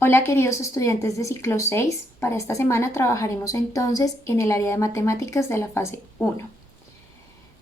Hola queridos estudiantes de ciclo 6, para esta semana trabajaremos entonces en el área de matemáticas de la fase 1.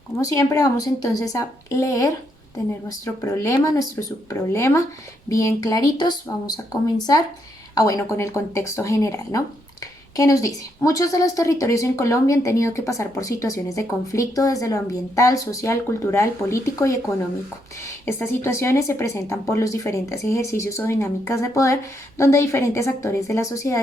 Como siempre vamos entonces a leer, tener nuestro problema, nuestro subproblema bien claritos. Vamos a comenzar, con el contexto general, ¿no? ¿Qué nos dice? Muchos de los territorios en Colombia han tenido que pasar por situaciones de conflicto desde lo ambiental, social, cultural, político y económico. Estas situaciones se presentan por los diferentes ejercicios o dinámicas de poder donde diferentes actores de la sociedad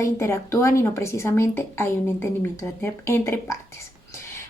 interactúan y no precisamente hay un entendimiento entre partes.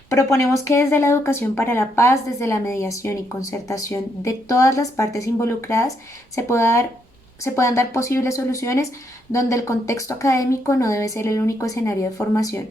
Proponemos que desde la educación para la paz, desde la mediación y concertación de todas las partes involucradas, se puedan dar posibles soluciones donde el contexto académico no debe ser el único escenario de formación.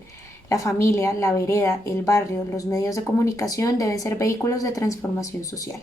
La familia, la vereda, el barrio, los medios de comunicación deben ser vehículos de transformación social.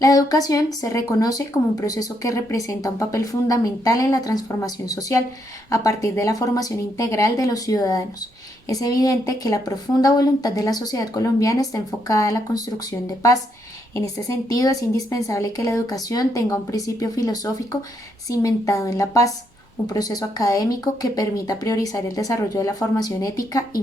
La educación se reconoce como un proceso que representa un papel fundamental en la transformación social a partir de la formación integral de los ciudadanos. Es evidente que la profunda voluntad de la sociedad colombiana está enfocada a la construcción de paz. En este sentido, es indispensable que la educación tenga un principio filosófico cimentado en la paz, un proceso académico que permita priorizar el desarrollo de la formación ética y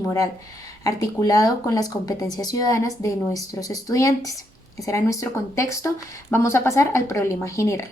moral, articulado con las competencias ciudadanas de nuestros estudiantes. Ese era nuestro contexto. Vamos a pasar al problema general.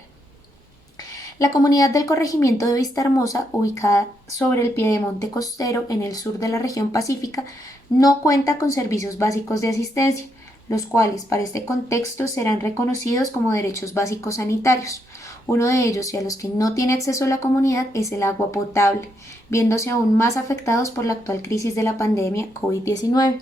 La comunidad del corregimiento de Vistahermosa, ubicada sobre el piedemonte costero en el sur de la región pacífica, no cuenta con servicios básicos de asistencia, los cuales para este contexto serán reconocidos como derechos básicos sanitarios. Uno de ellos, y a los que no tiene acceso la comunidad, es el agua potable, viéndose aún más afectados por la actual crisis de la pandemia COVID-19.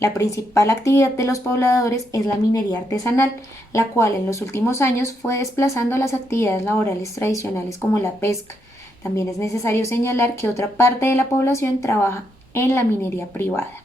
La principal actividad de los pobladores es la minería artesanal, la cual en los últimos años fue desplazando las actividades laborales tradicionales como la pesca. También es necesario señalar que otra parte de la población trabaja en la minería privada.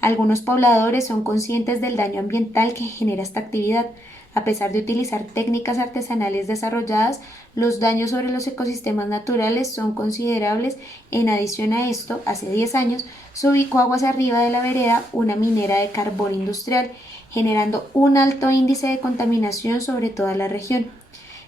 Algunos pobladores son conscientes del daño ambiental que genera esta actividad. A pesar de utilizar técnicas artesanales desarrolladas, los daños sobre los ecosistemas naturales son considerables. En adición a esto, hace 10 años se ubicó aguas arriba de la vereda una minera de carbón industrial, generando un alto índice de contaminación sobre toda la región.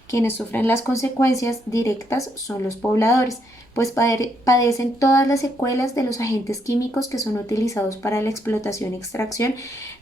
Quienes sufren las consecuencias directas son los pobladores, pues padecen todas las secuelas de los agentes químicos que son utilizados para la explotación y extracción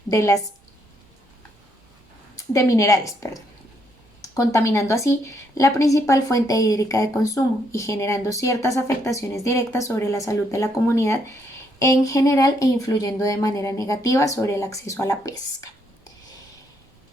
de minerales, contaminando así la principal fuente hídrica de consumo y generando ciertas afectaciones directas sobre la salud de la comunidad en general e influyendo de manera negativa sobre el acceso a la pesca.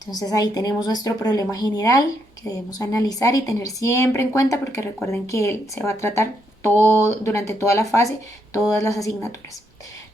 Entonces ahí tenemos nuestro problema general que debemos analizar y tener siempre en cuenta, porque recuerden que él se va a tratar durante toda la fase, todas las asignaturas.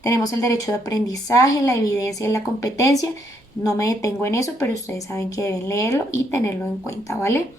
Tenemos el derecho de aprendizaje, la evidencia y la competencia. No me detengo en eso, pero ustedes saben que deben leerlo y tenerlo en cuenta, ¿vale?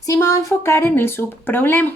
Sí me voy a enfocar en el subproblema.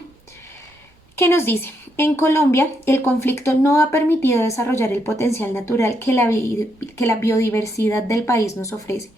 ¿Qué nos dice? En Colombia, el conflicto no ha permitido desarrollar el potencial natural que la biodiversidad del país nos ofrece.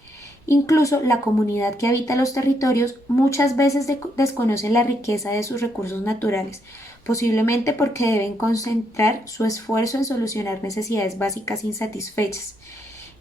Incluso la comunidad que habita los territorios muchas veces desconoce la riqueza de sus recursos naturales, posiblemente porque deben concentrar su esfuerzo en solucionar necesidades básicas insatisfechas.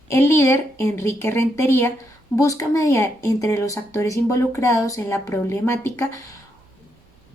El líder, Enrique Rentería, busca mediar entre los actores involucrados en la problemática,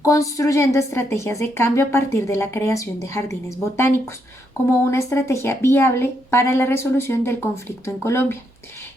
construyendo estrategias de cambio a partir de la creación de jardines botánicos, como una estrategia viable para la resolución del conflicto en Colombia.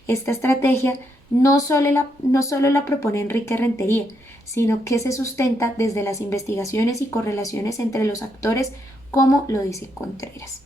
Esta estrategia no solo la propone Enrique Rentería, sino que se sustenta desde las investigaciones y correlaciones entre los actores, como lo dice Contreras.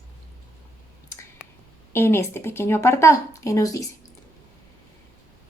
En este pequeño apartado, que nos dice: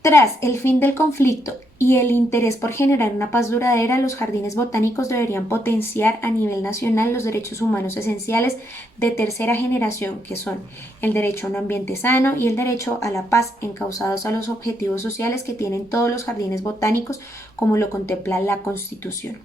tras el fin del conflicto y el interés por generar una paz duradera, los jardines botánicos deberían potenciar a nivel nacional los derechos humanos esenciales de tercera generación, que son el derecho a un ambiente sano y el derecho a la paz, encausados a los objetivos sociales que tienen todos los jardines botánicos, como lo contempla la Constitución.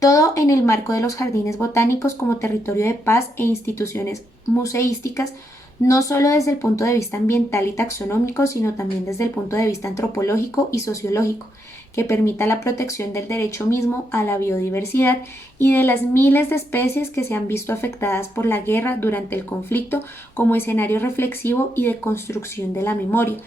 Todo en el marco de los jardines botánicos como territorio de paz e instituciones museísticas, no solo desde el punto de vista ambiental y taxonómico, sino también desde el punto de vista antropológico y sociológico, que permita la protección del derecho mismo a la biodiversidad y de las miles de especies que se han visto afectadas por la guerra durante el conflicto como escenario reflexivo y de construcción de la memoria,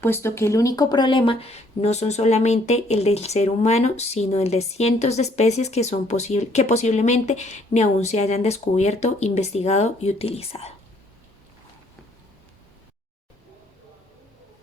puesto que el único problema no son solamente el del ser humano, sino el de cientos de especies que posiblemente ni aún se hayan descubierto, investigado y utilizado.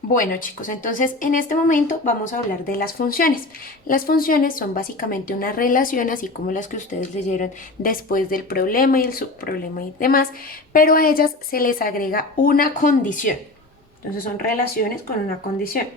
Bueno chicos, entonces en este momento vamos a hablar de las funciones. Las funciones son básicamente una relación, así como las que ustedes leyeron después del problema y el subproblema y demás, pero a ellas se les agrega una condición. Entonces son relaciones con una condición.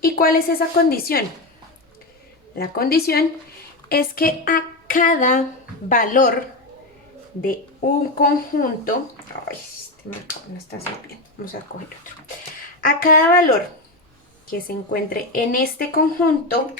¿Y cuál es esa condición? La condición es que a cada valor de un conjunto, este marcador no está bien, vamos a coger otro. A cada valor que se encuentre en este conjunto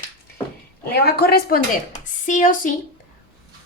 le va a corresponder sí o sí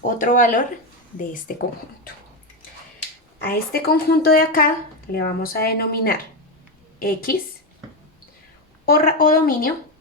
otro valor de este conjunto. A este conjunto de acá le vamos a denominar X o dominio.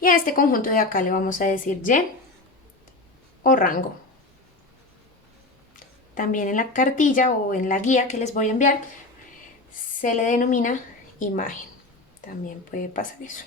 Y a este conjunto de acá le vamos a decir Y o rango. También en la cartilla o en la guía que les voy a enviar se le denomina imagen. También puede pasar eso.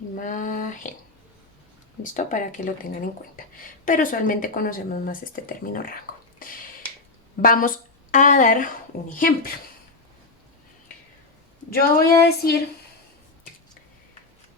Imagen. ¿Listo? Para que lo tengan en cuenta. Pero usualmente conocemos más este término rango. Vamos a dar un ejemplo. Yo voy a decir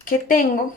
que tengo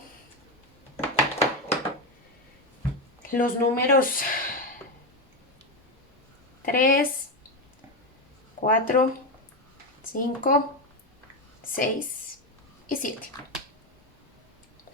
los números 3, 4, 5, 6 y 7.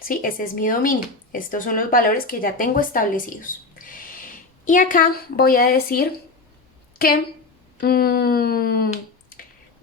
¿Sí? Ese es mi dominio. Estos son los valores que ya tengo establecidos. Y acá voy a decir que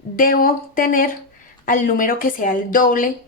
debo tener al número que sea el doble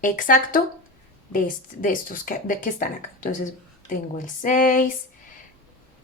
exacto de estos que están acá. Entonces tengo el 6,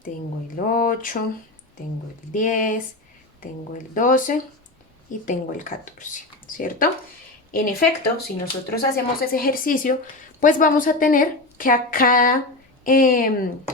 tengo el 8, tengo el 10, tengo el 12 y tengo el 14, ¿cierto? En efecto, si nosotros hacemos ese ejercicio, pues vamos a tener que a cada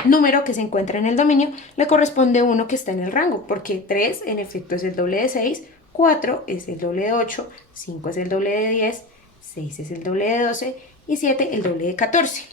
número que se encuentra en el dominio le corresponde uno que está en el rango, porque 3 en efecto es el doble de 6, 4 es el doble de 8, 5 es el doble de 10, 6 es el doble de 12 y 7 el doble de 14.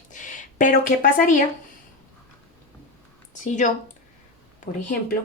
Pero ¿qué pasaría si yo, por ejemplo,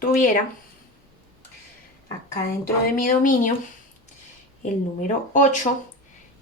tuviera acá dentro de mi dominio el número 8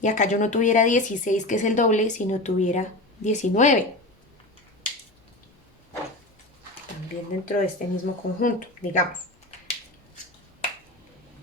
y acá yo no tuviera 16, que es el doble, sino tuviera 19? También dentro de este mismo conjunto, digamos.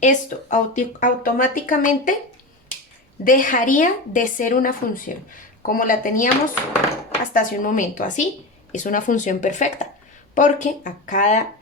Esto automáticamente dejaría de ser una función, como la teníamos hasta hace un momento. Así es una función perfecta, porque a cada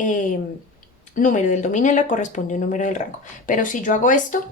número del dominio le corresponde un número del rango. Pero si yo hago esto,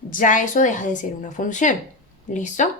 ya eso deja de ser una función. ¿Listo?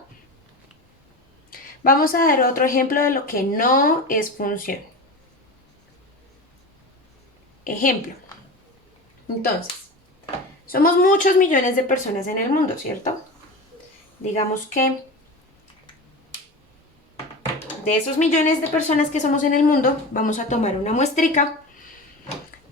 Vamos a dar otro ejemplo de lo que no es función. Ejemplo. Entonces, somos muchos millones de personas en el mundo, ¿cierto? Digamos que de esos millones de personas que somos en el mundo, vamos a tomar una muestrica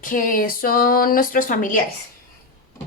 que son nuestros familiares.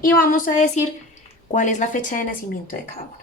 Y vamos a decir cuál es la fecha de nacimiento de cada uno.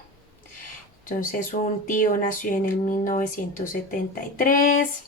Entonces, un tío nació en el 1973,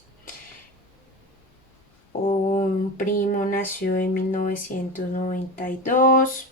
un primo nació en 1992,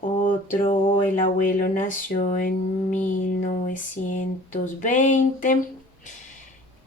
otro, el abuelo nació en 1920,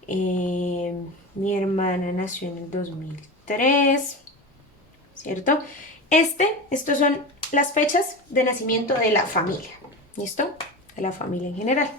mi hermana nació en el 2003, ¿cierto? Estos son las fechas de nacimiento de la familia, ¿listo? De la familia en general.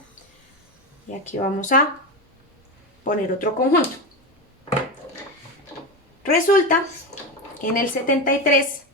Y aquí vamos a poner otro conjunto. Resulta que en el 73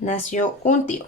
nació un tío,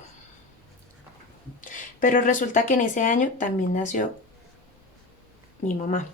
pero resulta que en ese año también nació mi mamá.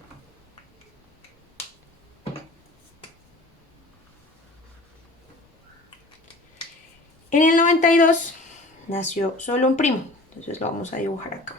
92 nació solo un primo, entonces lo vamos a dibujar acá.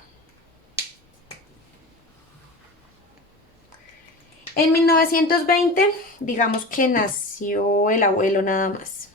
En 1920, digamos que nació el abuelo nada más.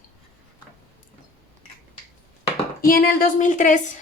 Y en el 2003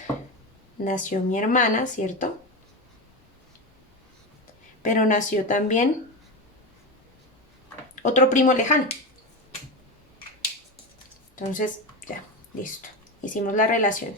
nació mi hermana, ¿cierto? Pero nació también otro primo lejano. Entonces, ya, listo. Hicimos la relación.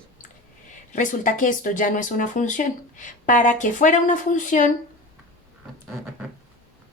Resulta que esto ya no es una función. Para que fuera una función,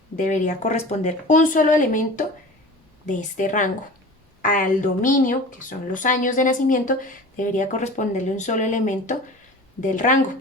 debería corresponder un solo elemento de este rango. Al dominio, que son los años de nacimiento, debería corresponderle un solo elemento del rango,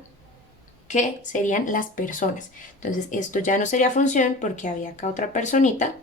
que serían las personas. Entonces, esto ya no sería función porque había acá otra personita,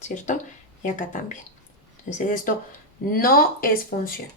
¿cierto? Y acá también. Entonces, esto no es función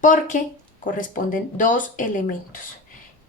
porque corresponden dos elementos.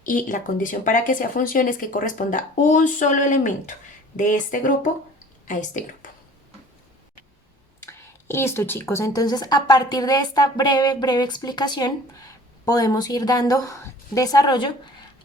Y la condición para que sea función es que corresponda un solo elemento de este grupo a este grupo. Listo, chicos, entonces a partir de esta breve explicación podemos ir dando desarrollo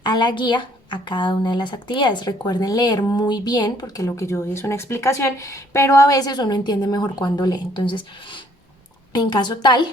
a la guía a cada una de las actividades. Recuerden leer muy bien porque lo que yo doy es una explicación, pero a veces uno entiende mejor cuando lee. Entonces, en caso tal,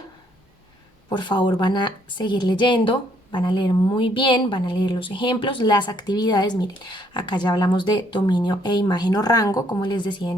por favor van a seguir leyendo, van a leer muy bien, van a leer los ejemplos, las actividades. Miren, acá ya hablamos de dominio e imagen o rango, como les decía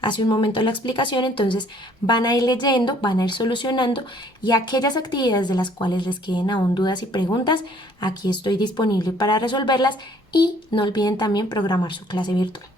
hace un momento en la explicación. Entonces van a ir leyendo, van a ir solucionando, y aquellas actividades de las cuales les queden aún dudas y preguntas, aquí estoy disponible para resolverlas, y no olviden también programar su clase virtual.